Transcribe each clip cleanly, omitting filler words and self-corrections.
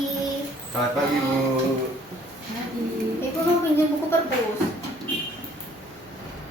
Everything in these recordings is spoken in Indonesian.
Selamat pagi, Bu. Ibu mau pinjam buku perpus?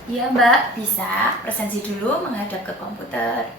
Iya Mbak, bisa presensi dulu menghadap ke komputer.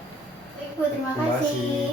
Ibu, terima Terima kasih. kasih.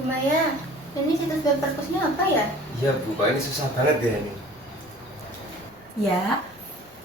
Lumaya, ini situs web perpusnya apa ya? Iya, Bu. Kok ini susah banget ya ini? Ya,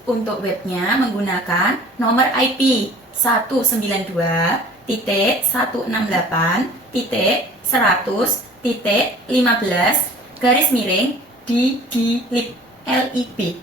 untuk webnya menggunakan nomor IP 192.168.100.15 garis miring DGLIB LIB.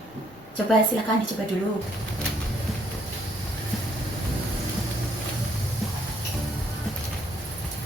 Coba silakan dicoba dulu.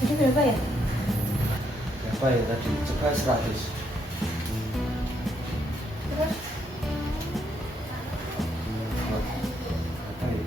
Ini berapa ya? Berapa ya tadi? Coba 100. Terus? Apa ya?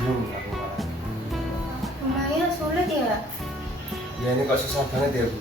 Belum aku malah. Lumayan sulit ya? Ya ini kok susah banget ya, Bu?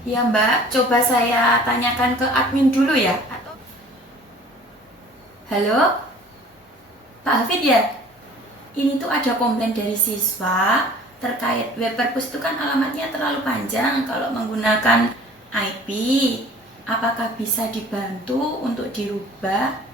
Ya Mbak, coba saya tanyakan ke admin dulu ya. Atau halo? Pak Hafid ya? Ini tuh ada komplain dari siswa terkait web perpus itu kan alamatnya terlalu panjang kalau menggunakan IP. Apakah bisa dibantu untuk dirubah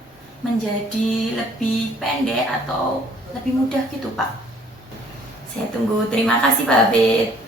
menjadi lebih pendek atau lebih mudah gitu Pak? Saya tunggu. Terima kasih Pak Hafid.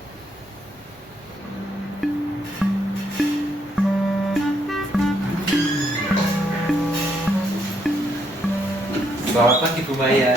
Selamat pagi Bu Maya.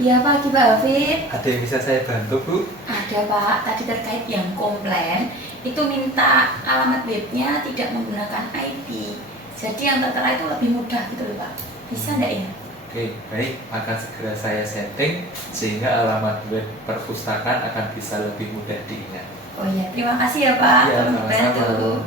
Ya pagi Pak Hafid. Ada yang bisa saya bantu Bu? Ada Pak, tadi terkait yang komplain itu minta alamat webnya tidak menggunakan IP. Jadi yang tertera itu lebih mudah gitu loh Pak. Bisa enggak ya? Oke, baik. Akan segera saya setting sehingga alamat web perpustakaan akan bisa lebih mudah diingat. Oh iya, terima kasih ya Pak. Iya, Tolong sama-sama. bantu.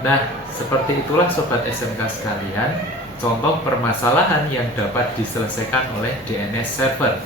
Nah, seperti itulah Sobat SMK sekalian, contoh permasalahan yang dapat diselesaikan oleh DNS server.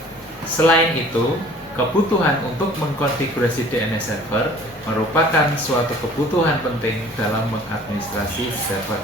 Selain itu, kebutuhan untuk mengkonfigurasi DNS server merupakan suatu kebutuhan penting dalam mengadministrasi server.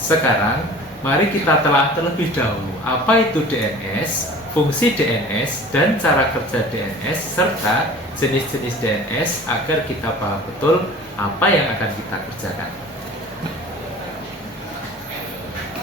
Sekarang, mari kita telah terlebih dahulu apa itu DNS, fungsi DNS, dan cara kerja DNS, serta jenis-jenis DNS agar kita paham betul apa yang akan kita kerjakan.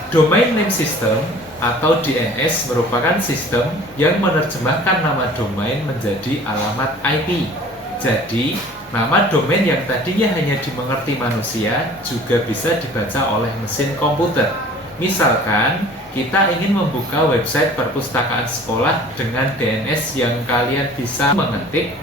Domain Name System atau DNS merupakan sistem yang menerjemahkan nama domain menjadi alamat IP. Jadi, nama domain yang tadinya hanya dimengerti manusia juga bisa dibaca oleh mesin komputer. Misalkan, kita ingin membuka website perpustakaan sekolah dengan DNS yang kalian bisa mengetik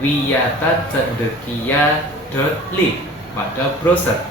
wiyatacendekia.lib pada browser.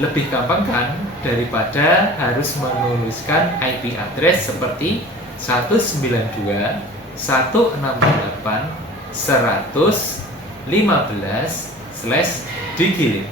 Lebih gampang kan daripada harus menuliskan IP address seperti 192.168.100.15/digilib.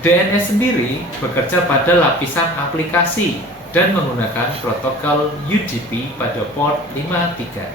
DNS sendiri bekerja pada lapisan aplikasi dan menggunakan protokol UDP pada port 53.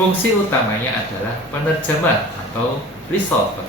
Fungsi utamanya adalah penerjemah atau resolver.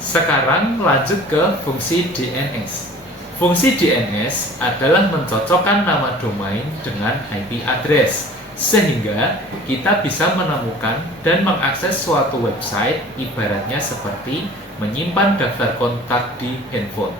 Sekarang lanjut ke fungsi DNS. Fungsi DNS adalah mencocokkan nama domain dengan IP address, sehingga kita bisa menemukan dan mengakses suatu website ibaratnya seperti menyimpan daftar kontak di handphone.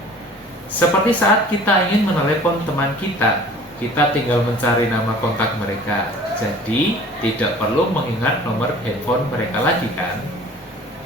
Seperti saat kita ingin menelepon teman kita tinggal mencari nama kontak mereka, jadi tidak perlu mengingat nomor handphone mereka lagi kan?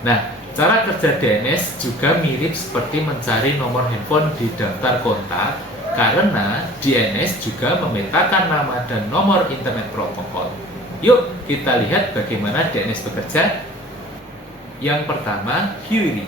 Nah, cara kerja DNS juga mirip seperti mencari nomor handphone di daftar kontak karena DNS juga memetakan nama dan nomor internet protokol. Yuk kita lihat bagaimana DNS bekerja. Yang pertama, query.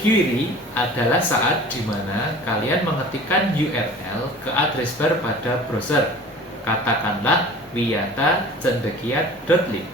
Query adalah saat di mana kalian mengetikkan URL ke address bar pada browser. Katakanlah wiyatacendekia.lib.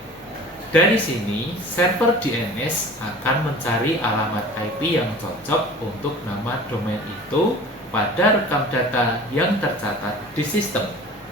Dari sini, server DNS akan mencari alamat IP yang cocok untuk nama domain itu pada rekam data yang tercatat di sistem,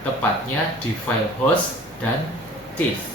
tepatnya di file host dan disk.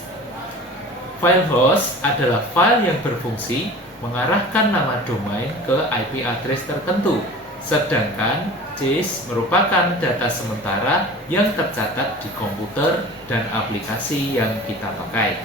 File host adalah file yang berfungsi mengarahkan nama domain ke IP address tertentu, Sedangkan disk merupakan data sementara yang tercatat di komputer dan aplikasi yang kita pakai.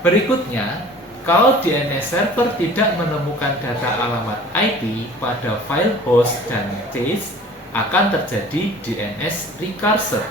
Berikutnya, kalau DNS server tidak menemukan data alamat IP pada file host dan disk, akan terjadi DNS recursion.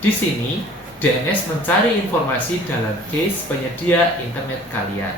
Di sini, DNS mencari informasi dalam cache penyedia internet kalian.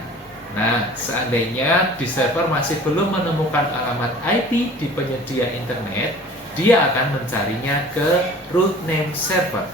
Nah, seandainya di server masih belum menemukan alamat IP di penyedia internet, dia akan mencarinya ke root name server.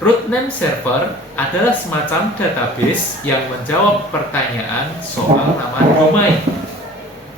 Root name server adalah semacam database yang menjawab pertanyaan soal nama domain.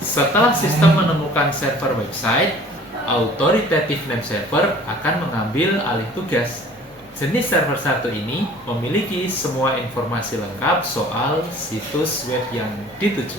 Setelah sistem menemukan server website, authoritative name server akan mengambil alih tugas. Jenis server satu ini memiliki semua informasi lengkap soal situs web yang dituju.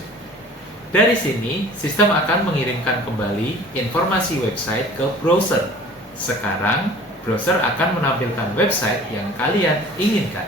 Dari sini, sistem akan mengirimkan kembali informasi website ke browser. Sekarang, browser akan menampilkan website yang kalian inginkan.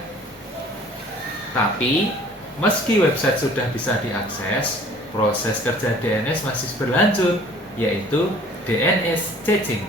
Tapi, meski website sudah bisa diakses, proses kerja DNS masih berlanjut, yaitu DNS caching.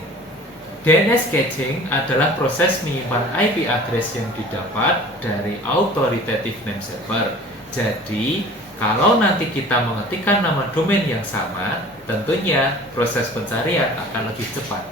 DNS caching adalah proses menyimpan IP address yang didapat dari authoritative name server. Jadi, kalau nanti kita mengetikkan nama domain yang sama, tentunya proses pencarian akan lebih cepat.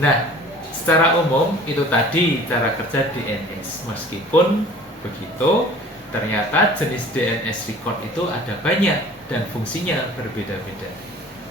Nah, secara umum itu tadi cara kerja DNS. Meskipun begitu, ternyata jenis DNS record itu ada banyak dan fungsinya berbeda-beda.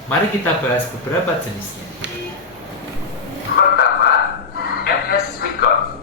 Mari kita bahas beberapa jenisnya. Pertama, NS record.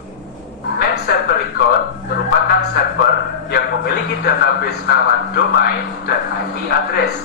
Name server record merupakan server yang memiliki database nama domain dan IP address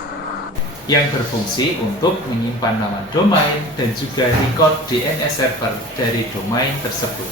yang berfungsi untuk menyimpan nama domain dan juga record DNS server dari domain tersebut.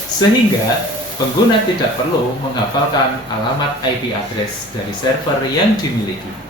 Sehingga pengguna tidak perlu menghafalkan alamat IP address dari server yang dimiliki.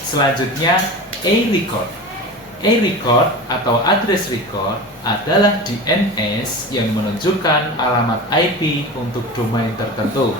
Selanjutnya, A-record. A-record atau address record adalah DNS yang menunjukkan alamat IP untuk domain tertentu.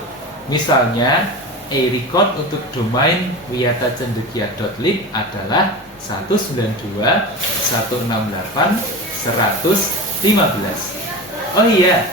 Misalnya, A-record untuk domain wiyatacendekia.lib adalah 192.168.115. Oh iya,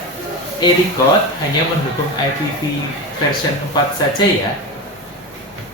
A-record hanya mendukung IPv version 4 saja ya.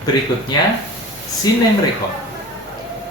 Berikutnya, CNAME record.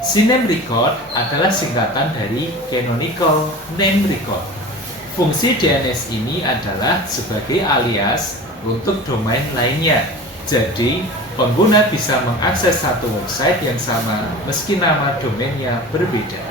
CNAME record adalah singkatan dari Canonical Name Record. Fungsi DNS ini adalah sebagai alias untuk domain lainnya. Jadi, pengguna bisa mengakses satu website yang sama meski nama domainnya berbeda.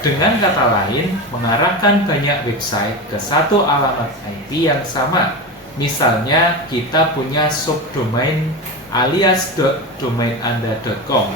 Dengan kata lain, mengarahkan banyak website ke satu alamat IP yang sama. Misalnya, kita punya subdomain alias.domainanda.com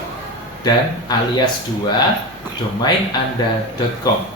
dan alias 2 domainanda.com.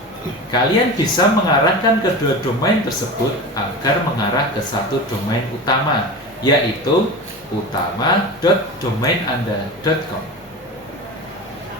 Kalian bisa mengarahkan kedua domain tersebut agar mengarah ke satu domain utama, yaitu utama.domainanda.com.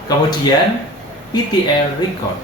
Kemudian PTL record.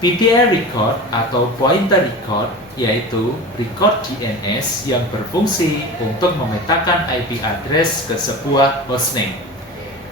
PTL record atau pointer record yaitu record DNS yang berfungsi untuk memetakan IP address ke sebuah hostname.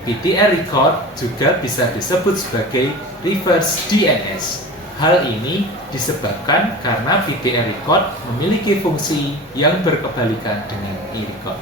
PTL record juga bisa disebut sebagai reverse DNS. Hal ini disebabkan karena PTL record memiliki fungsi yang berkebalikan dengan e-record.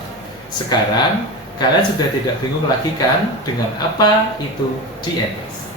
Sekarang, kalian sudah tidak bingung lagi kan dengan apa itu DNS?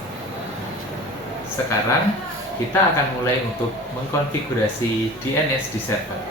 Sekarang, kita akan mulai untuk mengkonfigurasi DNS di server,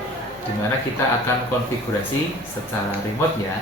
di mana kita akan konfigurasi secara remote ya.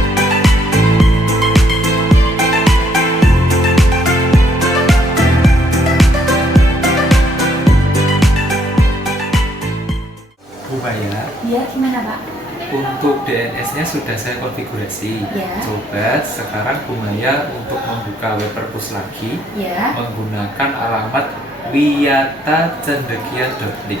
untuk DNS-nya sudah saya konfigurasi. Ya. Coba sekarang Bu Maya untuk membuka web perpus lagi Ya. menggunakan alamat wiyatacendekia.lib.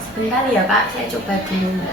Sebentar ya Pak, saya coba dulu.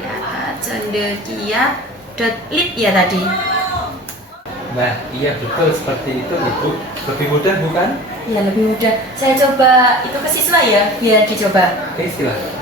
Ya, cendekia.lib ya tadi. Nah, iya betul seperti itu Ibu. Lebih mudah bukan? Ya lebih mudah. Saya coba itu ke siswa ya, biar dicoba. Oke, silahkan.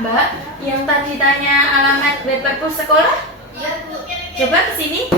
Mbak, yang tadi tanya alamat web perpus sekolah, Iya, Bu. coba ke sini.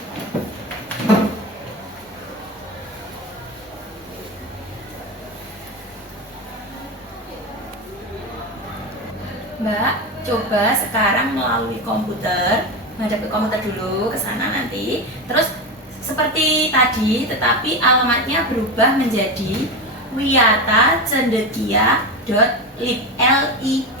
Mbak, coba sekarang melalui komputer, menghadap ke komputer dulu, ke sana nanti. Terus seperti tadi, tetapi alamatnya berubah menjadi wiyatacendekia.lib. LIB.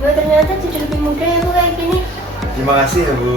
Bu, ternyata jadi lebih mudah ya Bu kayak gini. Terima kasih ya Bu.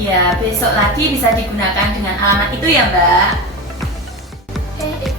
Ya, besok lagi bisa digunakan dengan alamat itu ya, Mbak.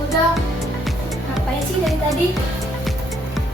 Udah. Ngapain sih dari tadi?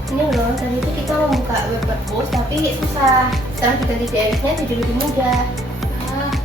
Ini loh, tadi itu kita mau buka web perpus tapi susah. Setelah diganti DNS-nya jadi lebih mudah.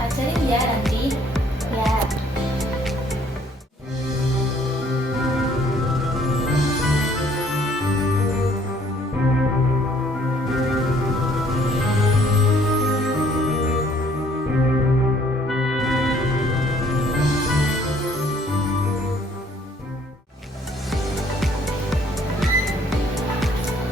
Ajarin ya nanti. Ya.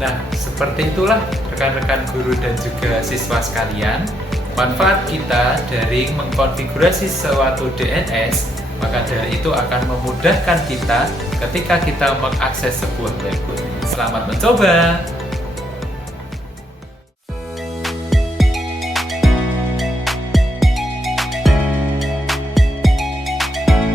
Nah, seperti itulah rekan-rekan guru dan juga siswa sekalian. Manfaat kita dari mengkonfigurasi suatu DNS, maka dari itu akan memudahkan kita ketika kita mengakses sebuah website. Selamat mencoba!